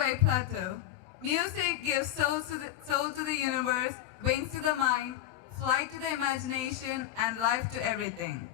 by Plato. Music gives soul to the universe, wings to the mind, flight to the imagination, and life to everything.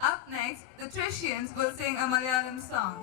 Up next, the Tricians will sing a Malayalam song.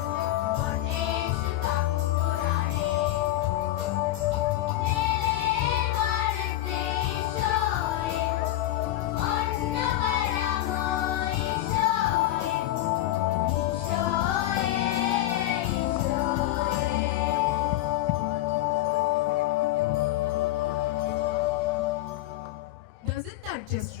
that just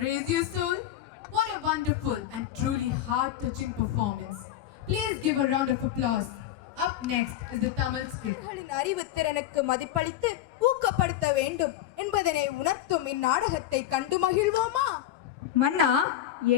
raise your soul? What a wonderful and truly heart-touching performance. Please give a round of applause. Up next is the Tamil skit. அறிவுத்திறனுக்கு மதிப்பளித்து ஊக்கப்படுத்த வேண்டும் என்பதனை உணர்த்தும் இந்நாடகத்தை கண்டு மகிழ்வோமா? மன்னா,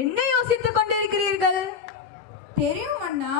என்ன யோசித்துக் கொண்டிருக்கிறீர்கள்? தெரியும் மன்னா.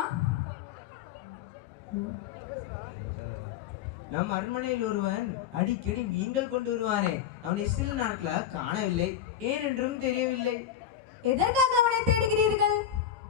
நம் அரண்மனையில் ஒருவன் அடிக்கடி மீன்கள் கொண்டு வருவானே, அவனை சில நாட்களா காணவில்லை, ஏனென்றும் தெரியவில்லை. எதற்காக அவனை தேடுகிறீர்கள்?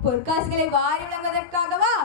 பொற்காசுகளை வாரி வழங்குவதற்காகவா?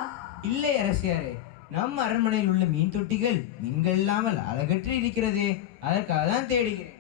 இல்லை அரசியாரே, நம் அரண்மனையில் உள்ள மீன் தொட்டிகள் மீன்கள் இல்லாமல் அழகற்று இருக்கிறதே, அதற்காக தான் தேடுகிறேன்.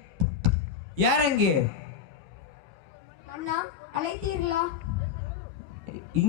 யார் அங்கே? மன்னா, அழைத்தீர்களா?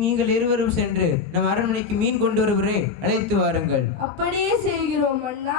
நீங்கள் இருவரும் சென்று நம் அரண்மனைக்கு மீன் கொண்டு வருவரை அழைத்து வாருங்கள். அப்படியே செய்கிறோம் மன்னா.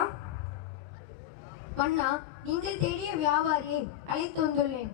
மன்னா, நீங்கள் தேடிய வியாபாரியை அழைத்து வந்துள்ளேன்.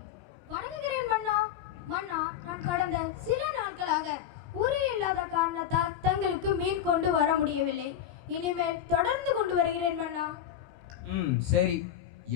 வணங்குகிறேன் மன்னா. மன்னா, நான் கடந்த சில நாட்களாக ஊரில் இல்லாத காரணத்தால் தங்களுக்கு மீன் கொண்டு வர முடியவில்லை. இனிமேல் தொடர்ந்து கொண்டு வருகிறேன் மன்னா. சரி,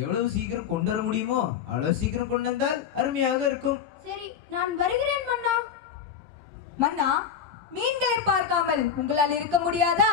எவ்வளவு சீக்கிரம் கொண்டு வர முடியுமோ அவ்வளவு சீக்கிரம் கொண்டு வந்தால் அருமையாக இருக்கும். சரி, நான் வருகிறேன் மன்னா. மன்னா, மீன்களை பார்க்காமல் உங்களால் இருக்க முடியாதா?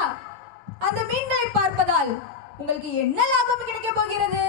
அந்த மீன்களை பார்ப்பதால் உங்களுக்கு என்ன லாபம் கிடைக்க போகிறது?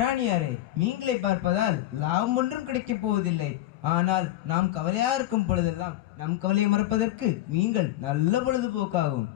ராணியாரே, மீன்களை பார்ப்பதால் லாபம் ஒன்றும் கிடைக்கப் போவதில்லை. ஆனால் நாம் கவலையா இருக்கும் பொழுதெல்லாம் நம் கவலையை மறப்பதற்கு மீன்கள் நல்ல பொழுதுபோக்காகும்.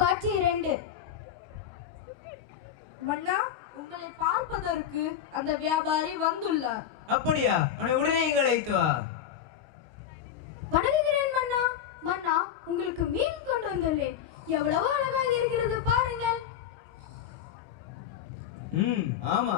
காட்சி 2. மன்னா, உங்களை பார்ப்பதற்கு அந்த வியாபாரி வந்துள்ளார். அப்படியா? அவனை உடனே இங்கே அழைத்து வா. வணங்குகிறேன் மன்னா. மன்னா, உங்களுக்கு மீன் கொண்டு வந்துள்ளேன். எவ்வளவு அழகாக இருக்கிறது பாருங்கள். ஆமா,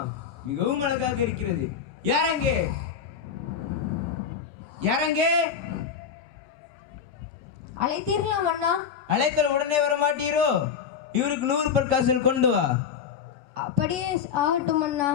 மிகவும் அழகாக இருக்கிறது. யாரங்கே? யாரங்கே? அழைத்தீர்களா மன்னா? அழைத்தல் உடனே வர மாட்டீரோ? இவருக்கு 100 பொற்காசுகள் கொண்டு வா. அப்படியே ஆகட்டும் மன்னா.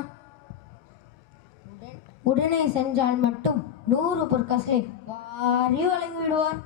உடனே சென்றால் மட்டும் 100 பொற்காசுகளை வாரி வழங்கி விடுவார்.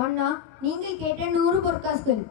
மன்னா, நீங்கள் கேட்ட 100 பொற்காசுகள்.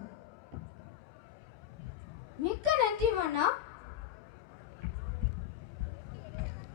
மிக்க நன்றி மன்னா.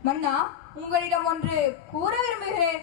மன்னா, உங்களிடம் ஒன்று கூற விரும்புகிறேன்.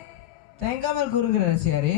தயங்காமல் கூறுகிற அரசியாரே.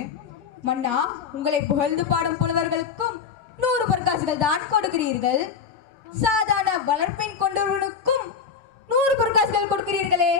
மன்னா, உங்களை புகழ்ந்து பாடும் புலவர்களுக்கும் 100 பொற்காசுகள் தான் கொடுக்கிறீர்கள். சாதாரண வளர்ப்பின் கொண்டவனுக்கும் 100 பொற்காசுகள் கொடுக்கிறீர்களே.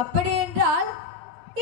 அப்படி என்றால்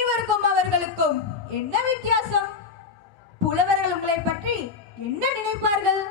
இவருக்கும் அவர்களுக்கும் என்ன வித்தியாசம்? புலவர்கள் உங்களை பற்றி என்ன நினைப்பார்கள்?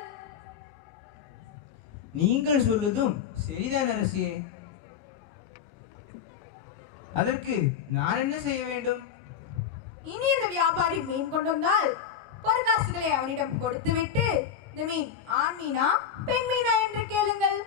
நீங்கள் சொல்வதும் சரிதான் அரசியே. அதற்கு நான் என்ன செய்ய வேண்டும்? இனி இந்த வியாபாரி மீன் கொண்டு வந்தால் பொற்காசுகளை அவனிடம் கொடுத்துவிட்டு, இந்த மீன் ஆண் மீனா பெண் மீனா என்று கேளுங்கள்.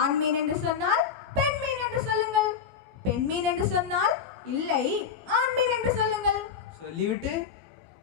ஆண் மீன் என்று சொன்னால் பெண் மீன் என்று சொல்லுங்கள். பெண் மீன் என்று சொன்னால் இல்லை ஆண் மீன் என்று சொல்லுங்கள். சொல்லிவிட்டு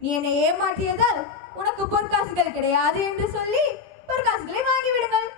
நீ என்னை ஏமாற்றியதால் உனக்கு பொற்காசுகள் கிடையாது என்று சொல்லி பொற்காசுகளை வாங்கி விடுங்கள்.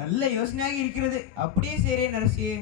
நல்ல யோசனையாக இருக்கிறது. அப்படியே செய்றேன் அரசியே.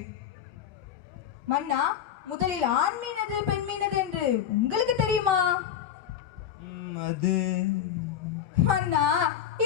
மன்னா, முதலில் ஆண் மீனது பெண் மீனது என்று உங்களுக்கு தெரியுமா? அது மன்னா,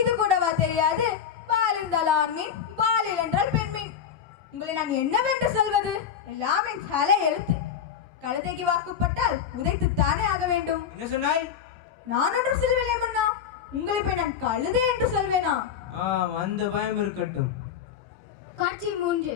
இது கூடவா தெரியாது? வால் இருந்தால் ஆண் மீன், வாலில் என்றால் பெண் மீன். உங்களை நான் என்னவென்று சொல்வது? எல்லாமே தலை எழுத்து. கழுதைக்கு வாக்குப்பட்டால் உதைத்துத்தானே ஆக வேண்டும். என்ன சொன்னாய்? நான் ஒன்றும் சொல்லவில்லை மன்னா. உங்களை போய் நான் கழுதை என்று சொல்வேனா? அந்த பயம் இருக்கட்டும். காட்சி 3.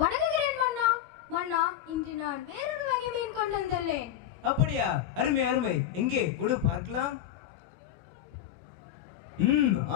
வணங்குகிறேன் மன்னா. மன்னா, இன்று நான் வேறொரு வகை மீன் கொண்டு வந்துள்ளேன். அப்படியா? அருமை அருமை. எங்கே கொடு பார்க்கலாம்.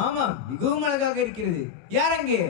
ஆமா, மிகவும் அழகாக இருக்கிறது. யார் அங்கே?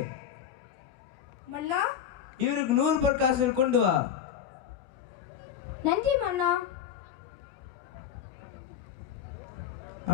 மன்னா, இவருக்கு 100 பொற்காசுகள் கொண்டு வா. நன்றி மன்னா.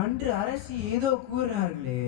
அன்று அரசி ஏதோ கூறினார்களே.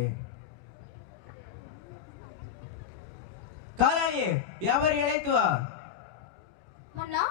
காலாயே, வியாபாரி அழைத்து வா. மன்னா,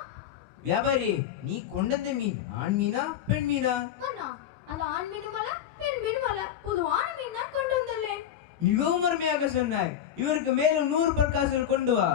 வியாபாரி, நீ கொண்டந்த மீன் ஆண் மீனா பெண் மீனா? மன்னா, அது ஆண் மீனும் அல்ல பெண் மீனும் அல்ல, பொதுவான மீன் தான் கொண்டு வந்துள்ளேன். மிகவும் அருமையாக சொன்னாய். இவருக்கு மேலும் 100 பொற்காசுகள் கொண்டு வா.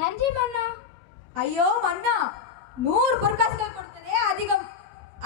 நன்றி மன்னா. ஐயோ மன்னா, 100 பொற்காசுகள் கொடுத்ததே அதிகம்.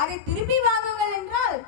அதை திருப்பி வாங்குங்கள் என்றால்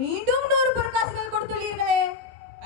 மீண்டும் 100 பொற்காசுகள் கொடுத்துள்ளீர்களே.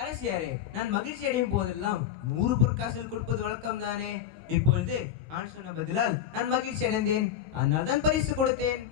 அரசியாரே, நான் மகிழ்ச்சி அடையும் போதெல்லாம் 100 பொற்காசுகள் கொடுப்பது வழக்கம் தானே. இப்பொழுது நான் சொன்ன பதிலால் நான் மகிழ்ச்சி அடைந்தேன், அதனால் தான் பரிசு கொடுத்தேன்.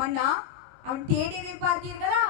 மன்னா, அவன் தேடியதை பார்த்தீர்களா?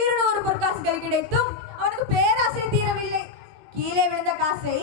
200 பொற்காசுகள் கிடைத்தும் அவனுக்கு பேராசை தீரவில்லை. கீழே விழுந்த காசை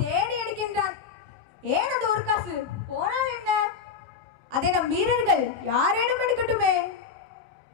தேடி எடுக்கின்றான். ஏன் அந்த ஒரு காசு போனால் என்ன? அதை நம் வீரர்கள் யாரேனும் எடுக்கட்டுமே.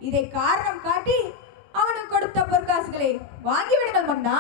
இதை காரணம் காட்டி அவனுக்கு கொடுத்த பொற்காசுகளை வாங்கிவிடுங்கள் மன்னா.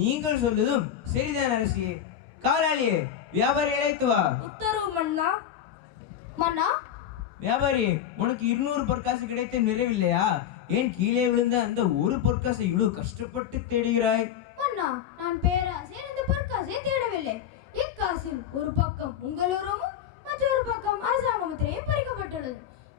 நீங்கள் சொல்வதும் சரிதான் அரசியே. காலாளியே, வியாபாரி அழைத்து வா. உத்தரவு மன்னா. மன்னா, வியாபாரி, உனக்கு 200 பொற்காசு கிடைத்த நிறைவில்லையா? ஏன் கீழே விழுந்த அந்த ஒரு பொற்காசை இவ்வளவு கஷ்டப்பட்டு தேடுகிறாய்? மன்னா, நான் பேராசையில் இந்த பொற்காசை தேடவில்லை. இக்காசில் ஒரு பக்கம் உங்கள் உருவமும் மற்றொரு பக்கம் அரசாங்க முத்திரையும் பறிக்கப்பட்டுள்ளது.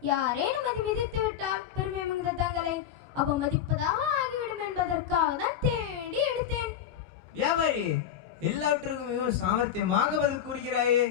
யாரேனும் அதை விதித்து விட்டால் பெருமை மிகுந்த தங்களை அவமதிப்பதாக ஆகிவிடும் என்பதற்காக தான் தேடி எடுத்தேன். வியாபாரி, எல்லாவற்றுக்கும் மிகவும் சாமர்த்தியமாக பதில் கூறுகிறாயே.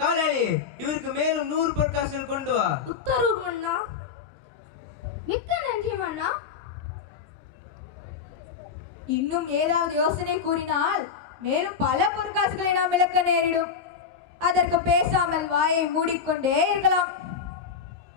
காலாளி, இவருக்கு மேலும் 100 பொற்காசுகள் கொண்டு வா. உத்தரவு மன்னா. மிக்க நன்றி மன்னா. இன்னும் ஏதாவது யோசனை கூறினால் மேலும் பல பொற்காசுகளை நாம் இழக்க நேரிடும். அதற்கு பேசாமல் வாயை மூடிக்கொண்டே இருக்கலாம்.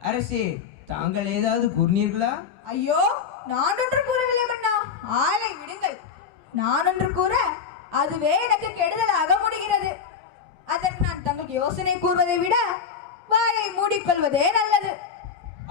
அரசே, தாங்கள் ஏதாவது கூறினீர்களா? ஐயோ, நான் ஒன்று கூறவில்லை மன்னா. ஆளை விடுங்கள். நான் ஒன்று கூற அதுவே எனக்கு கெடுதலாக முடிகிறது. அதற்கு நான் தங்களுக்கு யோசனை கூறுவதை விட வாயை மூடிக்கொள்வதே நல்லது.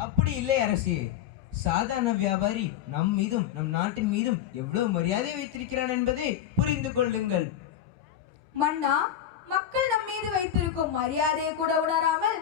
அப்படி இல்லை அரசே. சாதாரண வியாபாரி நம் மீதும் நம் நாட்டின் மீதும் எவ்வளவு மரியாதை வைத்திருக்கிறான் என்பதை புரிந்து கொள்ளுங்கள். மன்னா, மக்கள் நம் மீது வைத்திருக்கும் மரியாதையை கூட உணராமல்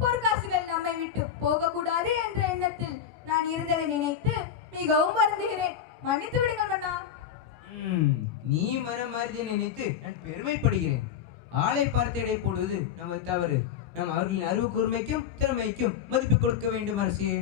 பொற்காசுகள் நம்மை விட்டு போகக்கூடாது என்ற எண்ணத்தில் நான் இருந்ததை நினைத்து மிகவும் வருந்துகிறேன். மன்னித்து விடுங்கள் மன்னா. நீ மனமாறதை நினைத்து நான் பெருமைப்படுகிறேன். ஆளை பார்த்து எடை போடுவது நம்ம தவறு. நாம் அவர்களின் அறிவு கூர்மைக்கும் திறமைக்கும் மதிப்பு கொடுக்க வேண்டும் அரசியே.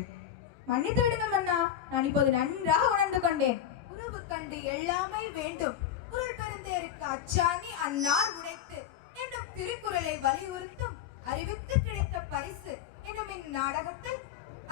மன்னித்து விடுங்கள் மன்னா. நான் இப்போது நன்றாக உணர்ந்து கொண்டேன். உறவு கண்டு எல்லாமே வேண்டும், குரல் பெருந்தேருக்கு அச்சாணி அன்னார் உடைத்து என்னும் திருக்குறளை வலியுறுத்தும் அறிவுக்கு கிடைத்த பரிசு என்னும் இந்நாடகத்தில்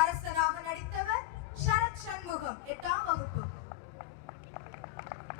அரசனாக நடித்தவர் சரத் சண்முகம் 8ஆம் வகுப்பு,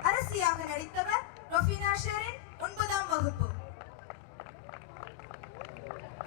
அரசியாக நடித்தவர் ரொஃபினா ஷெரின் 9ஆம் வகுப்பு,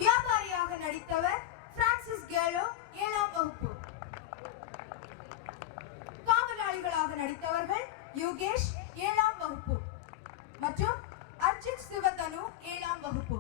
வியாபாரியாக நடித்தவர் பிரான்சிஸ் கேலோ 7ஆம் வகுப்பு, காவலாளிகளாக நடித்தவர்கள் யுகேஷ் 7ஆம் வகுப்பு மற்றும் அர்ஜித் சிவதனு 7ஆம் வகுப்பு.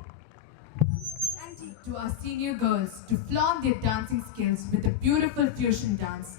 நன்றி. To our senior girls to flaunt their dancing skills with a beautiful fusion dance.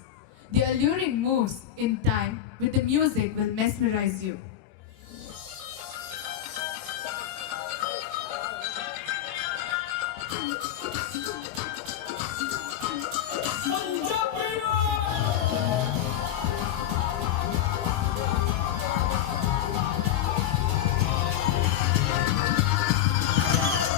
The alluring moves in time with the music will mesmerize you.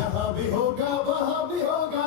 यहाँ भी होगा वहाँ भी होगा,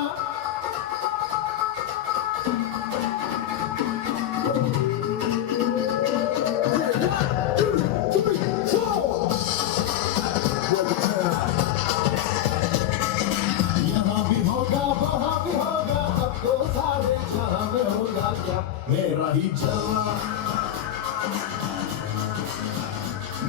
यहाँ भी होगा वहाँ भी होगा, अब तो सारे जहाँ में होगा क्या मेरा ही जलवा,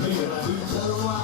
मेरा ही जलवा।